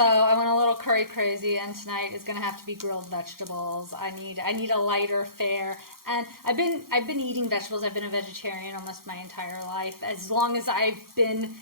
So I went a little curry crazy, and tonight is gonna have to be grilled vegetables. I need a lighter fare, and I've been eating vegetables. I've been a vegetarian almost my entire life. As long as I've been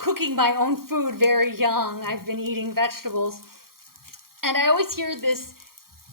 cooking my own food very young, I've been eating vegetables, and I always hear this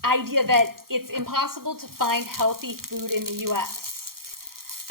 idea that it's impossible to find healthy food in the U.S.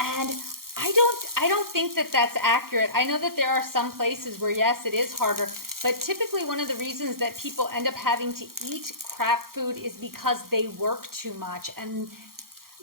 And I don't think that that's accurate. I know that there are some places where, yes, it is harder, but typically one of the reasons that people end up having to eat crap food is because they work too much. And,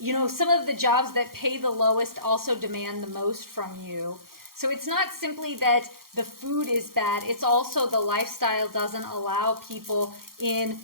you know, some of the jobs that pay the lowest also demand the most from you. So it's not simply that the food is bad, it's also the lifestyle doesn't allow people in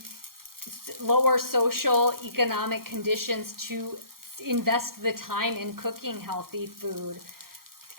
lower social economic conditions to invest the time in cooking healthy food.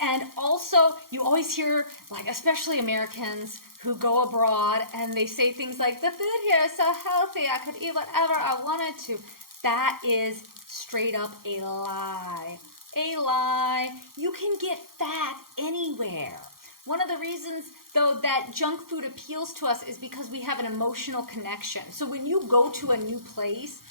And also, you always hear, like, especially Americans who go abroad and they say things like, the food here is so healthy, I could eat whatever I wanted to. That is straight up a lie. A lie. You can get fat anywhere. One of the reasons, though, that junk food appeals to us is because we have an emotional connection. So when you go to a new place,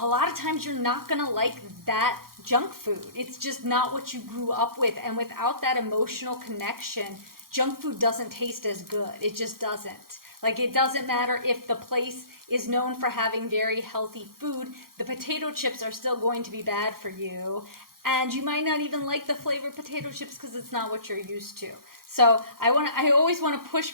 a lot of times you're not going to like that junk food. It's just not what you grew up with. And without that emotional connection, junk food doesn't taste as good. It just doesn't. Like, it doesn't matter if the place is known for having very healthy food. The potato chips are still going to be bad for you. And you might not even like the flavored potato chips because it's not what you're used to. So I always want to push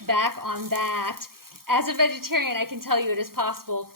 back on that. As a vegetarian, I can tell you it is possible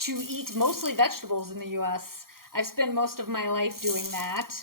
to eat mostly vegetables in the U.S. I've spent most of my life doing that.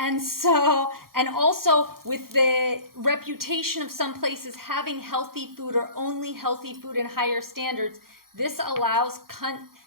And so, and also with the reputation of some places having healthy food or only healthy food and higher standards, this allows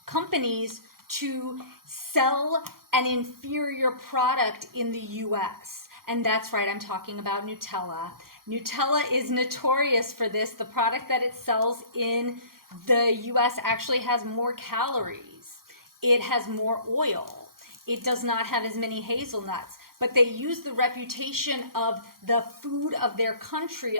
companies to sell an inferior product in the U.S. And that's right, I'm talking about Nutella. Nutella is notorious for this. The product that it sells in the U.S. actually has more calories. It has more oil. It does not have as many hazelnuts. But they use the reputation of the food of their country,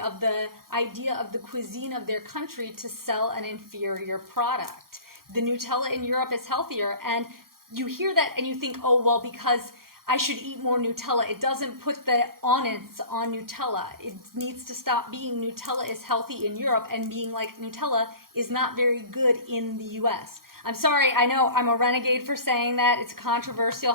of the idea of the cuisine of their country to sell an inferior product. The Nutella in Europe is healthier, and you hear that and you think, oh, well, because I should eat more Nutella. It doesn't put the onus on Nutella. It needs to stop being Nutella is healthy in Europe and being like Nutella is not very good in the U.S. I'm sorry, I know I'm a renegade for saying that. It's a controversial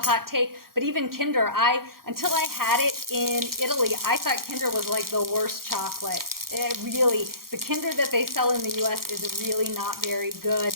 hot take, but even Kinder, until I had it in Italy, I thought Kinder was like the worst chocolate. Really, the Kinder that they sell in the U.S. is really not very good.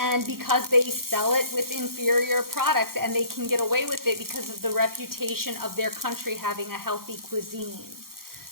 And because they sell it with inferior products and they can get away with it because of the reputation of their country having a healthy cuisine.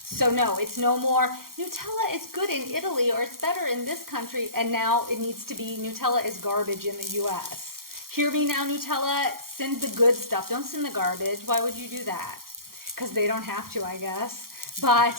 So no, it's no more Nutella is good in Italy or it's better in this country, and now it needs to be Nutella is garbage in the U.S. Hear me now, Nutella, send the good stuff. Don't send the garbage. Why would you do that? Because they don't have to, I guess. But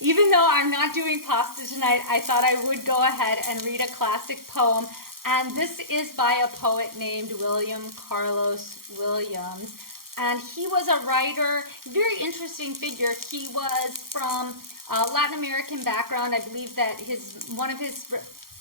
even though I'm not doing pasta tonight, I thought I would go ahead and read a classic poem. And this is by a poet named William Carlos Williams. And he was a writer, very interesting figure. He was from a Latin American background. I believe that one of his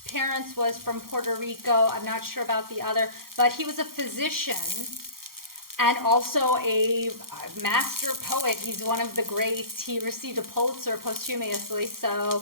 parents was from Puerto Rico. I'm not sure about the other. But he was a physician and also a master poet. He's one of the greats. He received a Pulitzer posthumously, so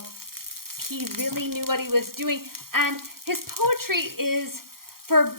he really knew what he was doing. And his poetry is, for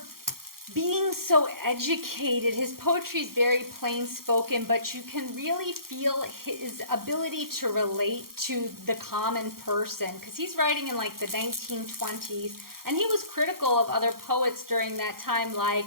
being so educated, his poetry is very plain spoken, but you can really feel his ability to relate to the common person, because he's writing in like the 1920s, and he was critical of other poets during that time, like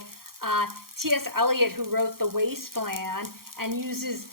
T.S. Eliot, who wrote The Wasteland and uses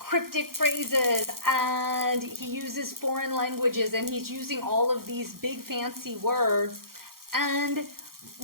cryptic phrases, and he uses foreign languages, and he's using all of these big fancy words. And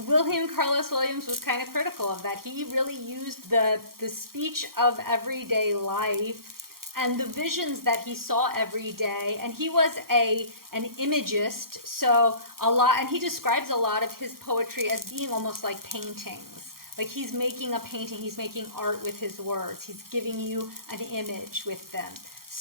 William Carlos Williams was kind of critical of that. He really used the speech of everyday life and the visions that he saw every day. And he was an imagist, so and he describes a lot of his poetry as being almost like paintings. Like he's making a painting, he's making art with his words. He's giving you an image with them.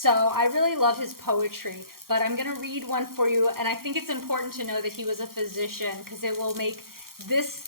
So I really love his poetry, but I'm going to read one for you, and I think it's important to know that he was a physician because it will make this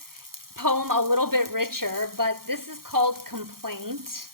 poem a little bit richer, but this is called Complaint.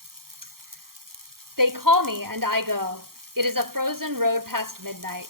They call me and I go. It is a frozen road past midnight,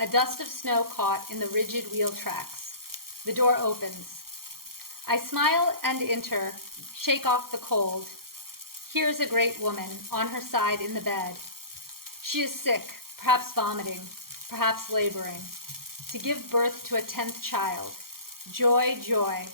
a dust of snow caught in the rigid wheel tracks. The door opens. I smile and enter, shake off the cold. Here's a great woman, on her side in the bed. She is sick, perhaps vomiting, perhaps laboring, to give birth to a 10th child. Joy, joy.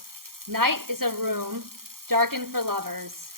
Night is a room, darkened for lovers,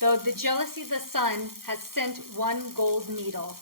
though the jealousy of the sun has sent one gold needle.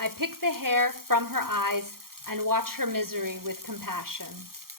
I pick the hair from her eyes and watch her misery with compassion.